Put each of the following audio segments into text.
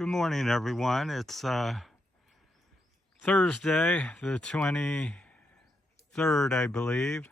Good morning, everyone. It's Thursday, the 23rd, I believe.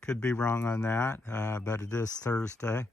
Could be wrong on that, but it is Thursday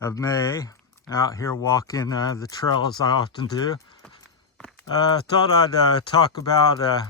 of May. Out here walking the trail as I often do. Thought I'd talk about,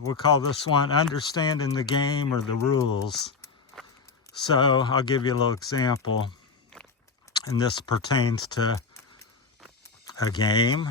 we'll call this one Understanding the Game or the Rules. So I'll give you a little example, and this pertains to a game,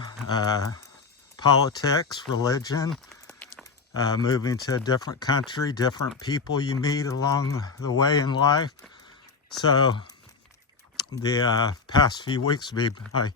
politics, religion, moving to a different country, different people you meet along the way in life. So the past few weeks I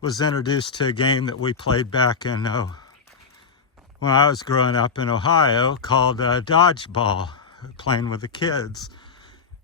was introduced to a game that we played back in when I was growing up in Ohio called dodgeball, playing with the kids.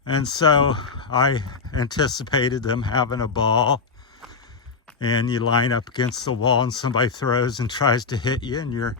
And so I anticipated them having a ball, and you line up against the wall and somebody throws and tries to hit you, and you're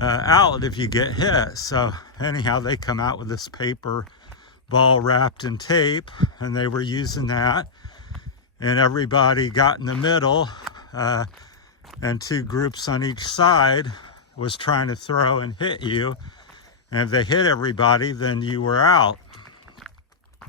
out if you get hit. So anyhow, they come out with this paper ball wrapped in tape, and they were using that, and everybody got in the middle, and two groups on each side was trying to throw and hit you, and if they hit everybody, then you were out.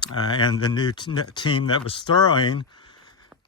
And the new team that was throwing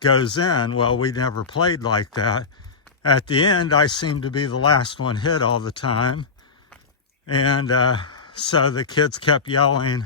goes in. Well, we never played like that. At the end, I seemed to be the last one hit all the time. And so the kids kept yelling,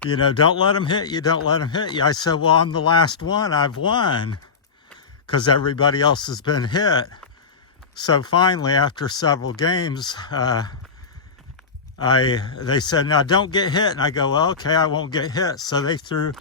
don't let them hit you, don't let them hit you. I said, well, I'm the last one, I've won, because everybody else has been hit. So finally, after several games, they said, now don't get hit. And I go, well, okay, I won't get hit. So they threw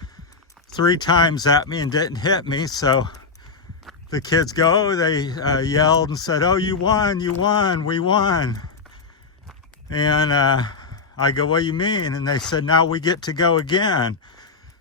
3 times at me and didn't hit me. So the kids go, they yelled and said, oh, you won, we won. And I go, what do you mean? And they said, now we get to go again.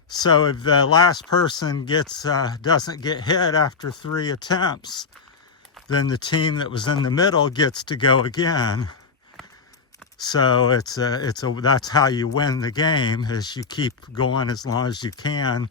So if the last person doesn't get hit after 3 attempts, then the team that was in the middle gets to go again. So that's how you win the game, is you keep going as long as you can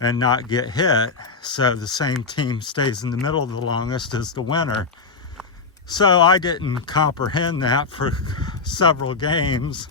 and not get hit. So the same team stays in the middle the longest as the winner. So I didn't comprehend that for several games.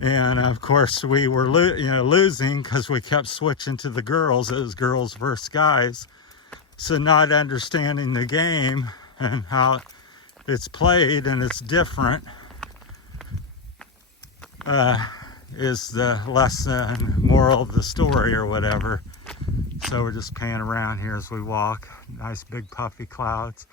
And of course we were losing because we kept switching to the girls. It was girls versus guys. So not understanding the game and how it's played, and it's different, is the lesson, moral of the story or whatever. So we're just panning around here as we walk. Nice big puffy clouds.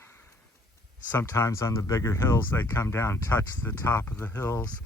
Sometimes on the bigger hills they come down and touch the top of the hills,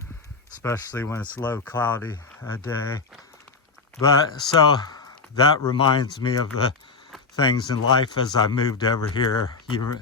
especially when it's low, cloudy day. But so that reminds me of the things in life as I moved over here,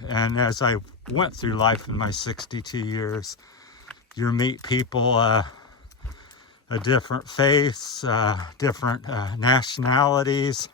and as I went through life in my 62 years. You meet people of different faiths, different nationalities,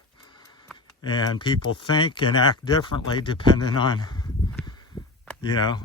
and people think and act differently depending on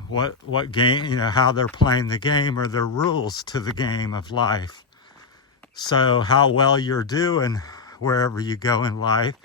what game, how they're playing the game, or their rules to the game of life. So how well you're doing wherever you go in life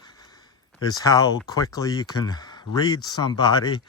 is how quickly you can read somebody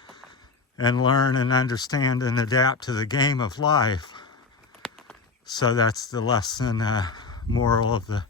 and learn and understand and adapt to the game of life. So that's the lesson, moral of the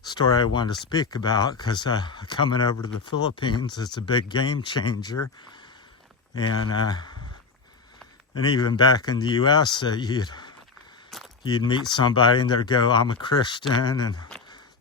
story I wanted to speak about, because coming over to the Philippines, it's a big game changer. And even back in the U.S., you'd meet somebody and they'd go, I'm a Christian, and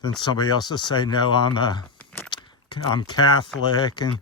then somebody else would say, no, I'm Catholic, and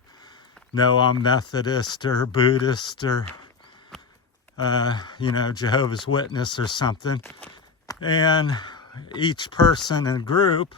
no, I'm Methodist or Buddhist or Jehovah's Witness or something. And each person in group,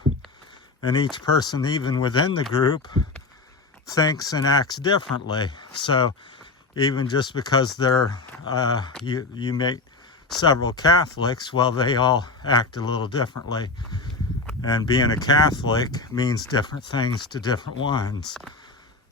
and each person even within the group, thinks and acts differently. So even just because you meet several Catholics, well, they all act a little differently. And being a Catholic means different things to different ones.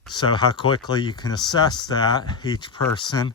So how quickly you can assess that, each person,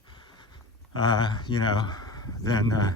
then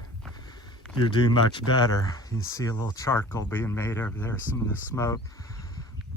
you do much better. You can see a little charcoal being made over there, some of the smoke.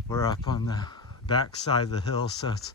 We're up on the back side of the hill, so it's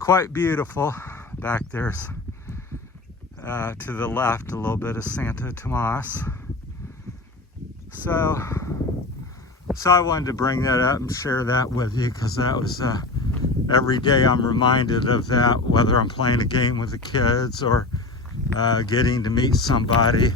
quite beautiful. Back there's to the left a little bit of Santo Tomas. So I wanted to bring that up and share that with you, because that was every day I'm reminded of that, whether I'm playing a game with the kids or getting to meet somebody.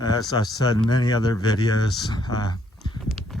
As I've said in many other videos,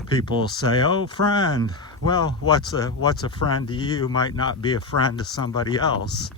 people say, "Oh, friend." Well, what's a friend to you might not be a friend to somebody else.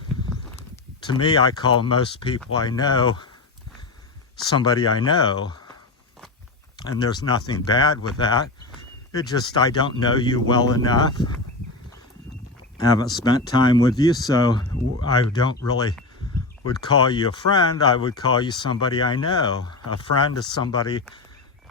To me, I call most people I know somebody I know. And there's nothing bad with that. It just, I don't know you well enough. I haven't spent time with you, so I don't really would call you a friend. I would call you somebody I know. A friend is somebody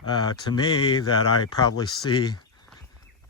to me that I probably see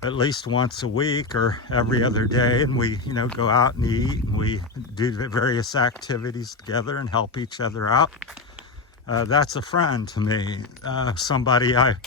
at least once a week or every other day, and we go out and eat, and we do various activities together and help each other out. That's a friend to me. Somebody I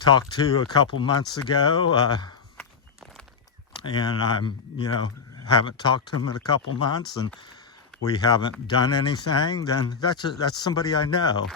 talked to a couple months ago, and I'm haven't talked to him in a couple months, and we haven't done anything, then that's somebody I know.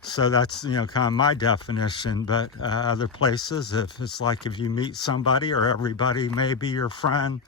So that's kind of my definition. But other places, if it's like if you meet somebody, or everybody may be your friend,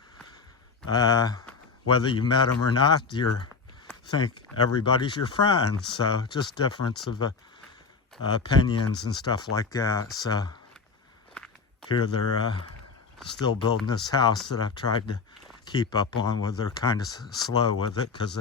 whether you met them or not, you think everybody's your friend. So just difference of opinions and stuff like that. So here they're still building this house that I've tried to keep up on with. They're kind of slow with it, because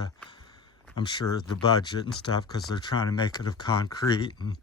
I'm sure the budget and stuff, because they're trying to make it of concrete and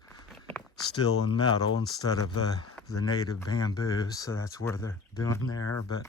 steel and metal instead of the native bamboo. So that's where they're doing there. But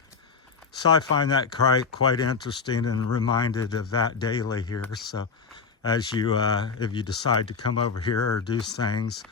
so I find that quite interesting, and reminded of that daily here. So as you if you decide to come over here or do things,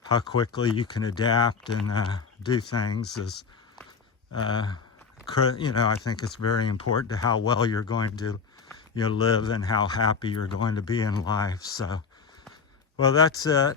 how quickly you can adapt and do things is I think it's very important to how well you're going to live, and how happy you're going to be in life. So, well, that's it.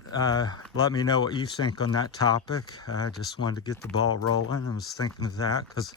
Let me know what you think on that topic. I just wanted to get the ball rolling. I was thinking of that because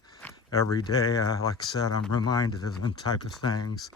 every day, like I said, I'm reminded of them type of things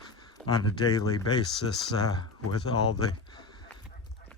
on a daily basis, with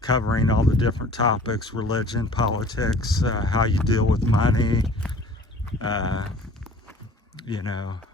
covering all the different topics: religion, politics, how you deal with money,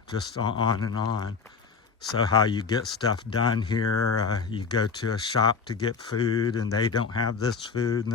just on and on. So how you get stuff done here, you go to a shop to get food, and they don't have this food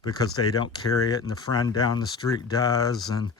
because they don't carry it, and the friend down the street does, and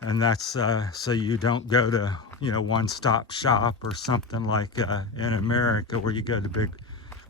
that's so you don't go to one-stop shop or something like in America, where you go to big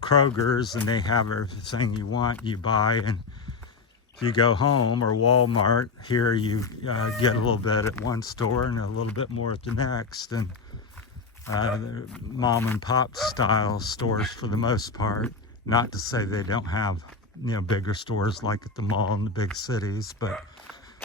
Kroger's and they have everything you want, you buy, and you go home. Or Walmart, here you get a little bit at one store and a little bit more at the next. And mom and pop style stores for the most part. Not to say they don't have bigger stores like at the mall in the big cities, but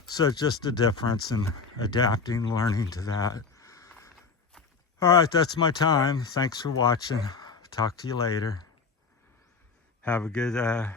so it's just a difference in adapting, learning to that. All right, that's my time. Thanks for watching. Talk to you later. Have a good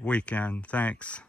weekend. Thanks.